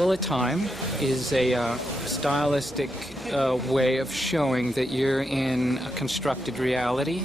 Bullet time is a stylistic way of showing that you're in a constructed reality,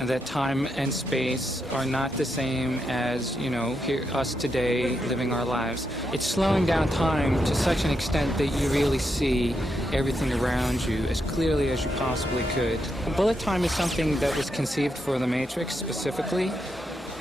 and that time and space are not the same as, you know, here, us today living our lives. It's slowing down time to such an extent that you really see everything around you as clearly as you possibly could. Bullet time is something that was conceived for The Matrix specifically,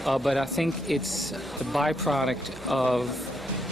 but I think it's the byproduct of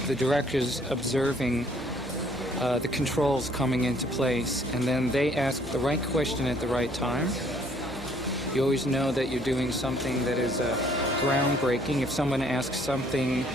the directors observing the controls coming into place, and then they ask the right question at the right time. You always know that you're doing something that is groundbreaking. If someone asks something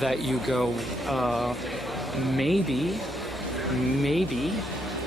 that you go, maybe,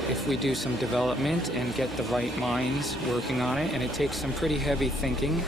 if we do some development and get the right minds working on it, and it takes some pretty heavy thinking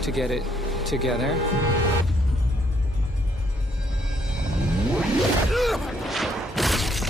to get it together.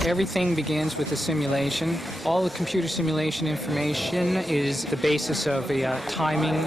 Everything begins with a simulation. All the computer simulation information is the basis of a timing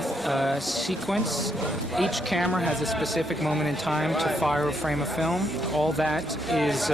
sequence. Each camera has a specific moment in time to fire a frame of film. All that is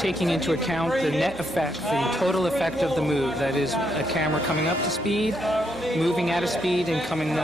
taking into account the net effect, the total effect of the move. That is a camera coming up to speed, moving at a speed, and coming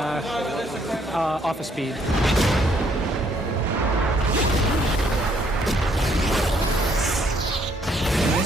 off a speed.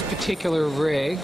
Particular rig,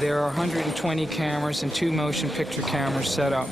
there are 120 cameras and 2 motion picture cameras set up.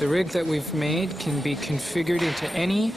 The rig that we've made can be configured into any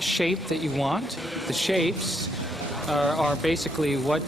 shape that you want. The shapes are basically what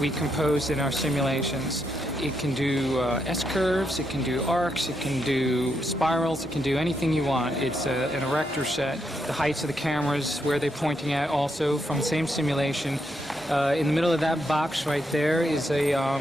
we compose in our simulations. It can do S-curves, it can do arcs, it can do spirals, it can do anything you want. It's an erector set. The heights of the cameras, where they're pointing at, also from the same simulation. In the middle of that box right there is a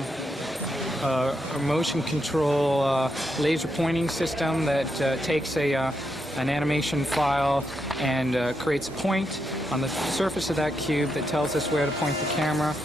motion control laser pointing system that takes an animation file and creates a point on the surface of that cube that tells us where to point the camera.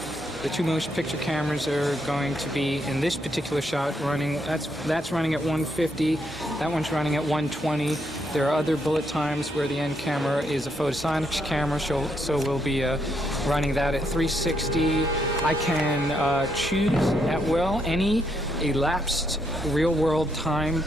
The 2 motion picture cameras are going to be, in this particular shot, running, that's running at 150, that one's running at 120. There are other bullet times where the end camera is a photosonics camera, so we'll be running that at 360. I can choose at will any elapsed real-world time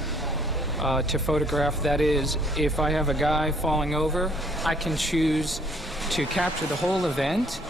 to photograph. That is, if I have a guy falling over, I can choose to capture the whole event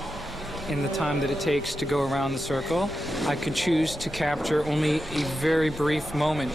in the time that it takes to go around the circle. I could choose to capture only a very brief moment,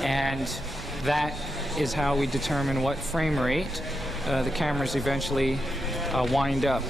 and that is how we determine what frame rate the cameras eventually wind up.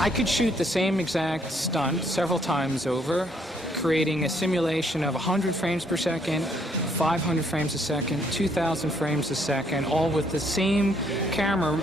I could shoot the same exact stunt several times over, creating a simulation of 100 frames per second, 500 frames a second, 2,000 frames a second, all with the same camera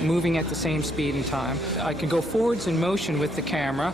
moving at the same speed and time. I can go forwards in motion with the camera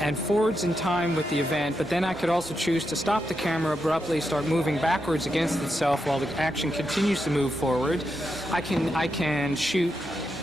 and forwards in time with the event, but then I could also choose to stop the camera abruptly, start moving backwards against itself while the action continues to move forward. I can shoot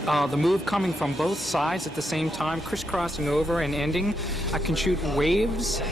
the move coming from both sides at the same time, crisscrossing over and ending. I can shoot waves,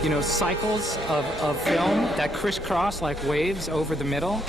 you know, cycles of film that crisscross like waves over the middle.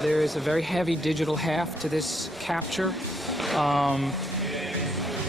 There is a very heavy digital heft to this capture.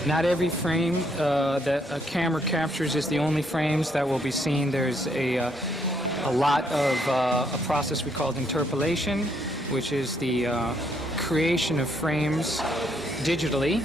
Not every frame that a camera captures is the only frames that will be seen. There's a lot of a process we call interpolation, which is the creation of frames digitally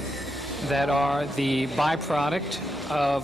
that are the byproduct of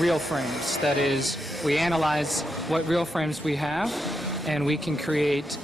real frames. That is, we analyze what real frames we have, and we can create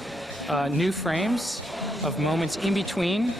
new frames of moments in between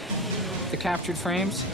the captured frames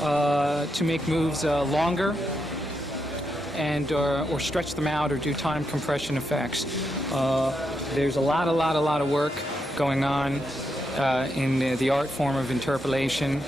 to make moves longer and or stretch them out or do time compression effects. There's a lot of work going on in the art form of interpolation,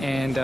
and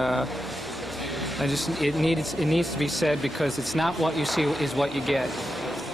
it needs to be said, because it's not what you see is what you get.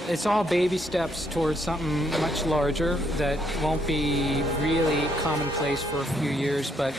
It's all baby steps towards something much larger that won't be really commonplace for a few years, but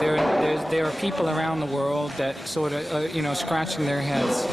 there are people around the world that sort of, scratching their heads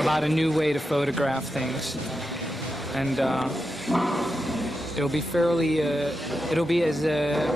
about a new way to photograph things. And it'll be as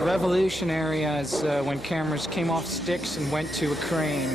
revolutionary as when cameras came off sticks and went to a crane,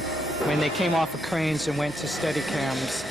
when they came off of cranes and went to Steadicams.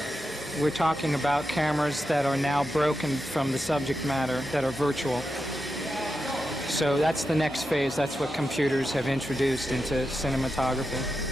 We're talking about cameras that are now broken from the subject matter, that are virtual. So that's the next phase. That's what computers have introduced into cinematography.